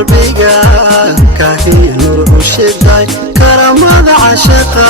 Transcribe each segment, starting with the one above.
qalbiga kaahii nur u shiday karamada cashaqa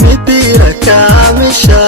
midira kaamisha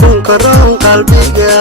kunkaroon qalbiga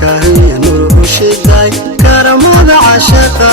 kaahii nur u shiday karamada cashaqa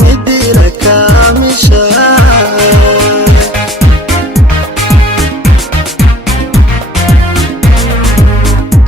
midira kaamisha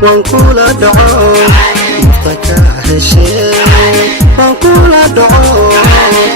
wankula dhaco naftaka heshee wankula dhaco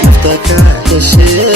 naftaka heshee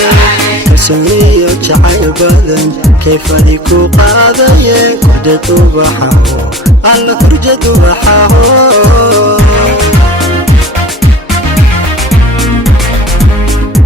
kalsooniyo jacayl badan kayfadi ku qaadaye kurjad ubaxaho alla kurjad ubaxaho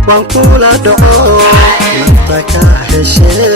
wankula dhaco naftaka heshee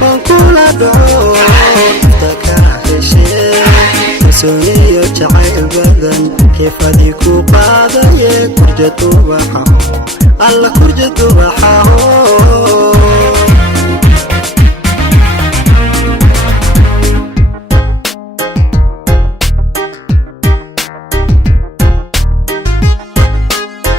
wankula dhaco naftaka heshee kalsooniyo jacayl badan kayfadi ku qaadaye kurjad ubaxaho alla kurjad ubaxaho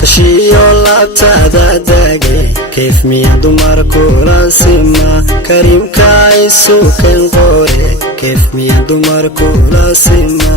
kashiyo laabtaada daagay kayf miya dumarku laasima karimka isu keen qore kayf miya dumarku laasima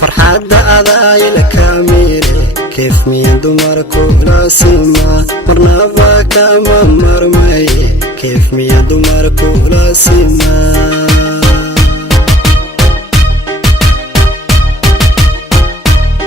farxadda adayla kaamire kayf miya dumarku laasima marnaba kama marmaye kayf miya dumarku laasima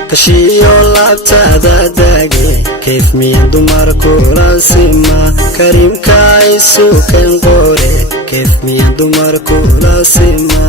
kashiyo laabtaada daagay kayf miya dumarku laasima karimka isu keen qore kayf miya dumarku laasima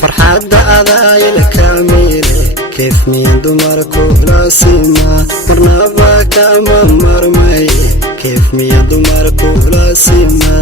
farxadda adayla kaamire kayf miya dumarku laasima marnaba kama marmaye kayf miya dumarku laasima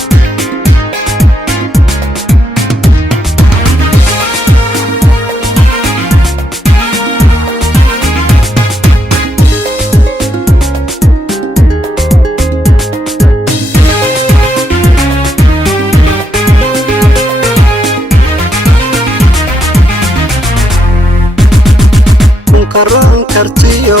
karoon kartiyo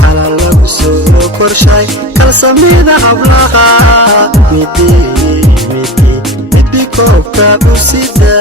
xalal lagu soo korshay kalsamida hablaha midi koobka u sida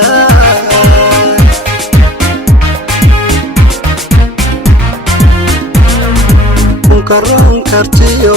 karoon kartiyo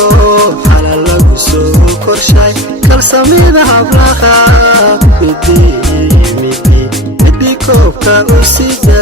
xalal lagu soo korshay kalsamida hablaha midi koobka u sida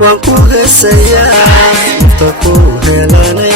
wanku hesaya naftaku helane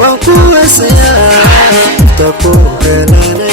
wanku hesaya naftaku helane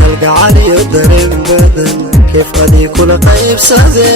kalgacaliyo dareen badan kayf adi kula qaybsade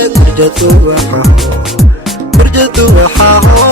kurjad ubaxaho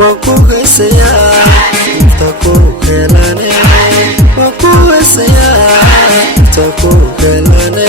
wanku hesaya naftaku helane wanku hesaya naftaku helane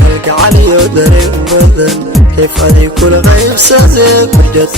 kalgacaliyo dareen badan kayf adi kula qaybsade kurjad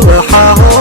ubaxaho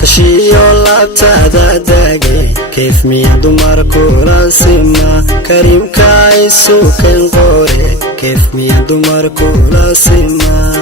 kashiyo laabtaada daagay كيف ميا دمر كولا سما كريم كايسو كن قوري كيف ميا دمر كولا سما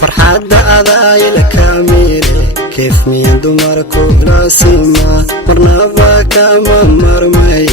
فرحة أذايل كاميري كيف ميا دمر كولا سما مرنا باكا مرمي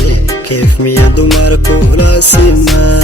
كيف ميا دمر كولا سما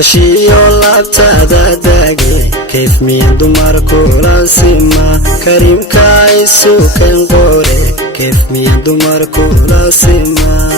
كشيو لابتا داقي كيف ميا دمر كولا سما كريم كايسو كن قوري كيف ميا دمر كولا سما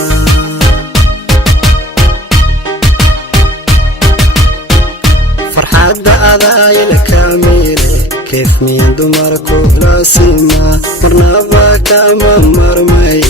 فرحة أذايل كاميري كيف ميا دمر كولا سما مرنا باكا مرمي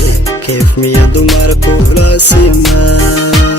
كيف ميا دمر كولا سما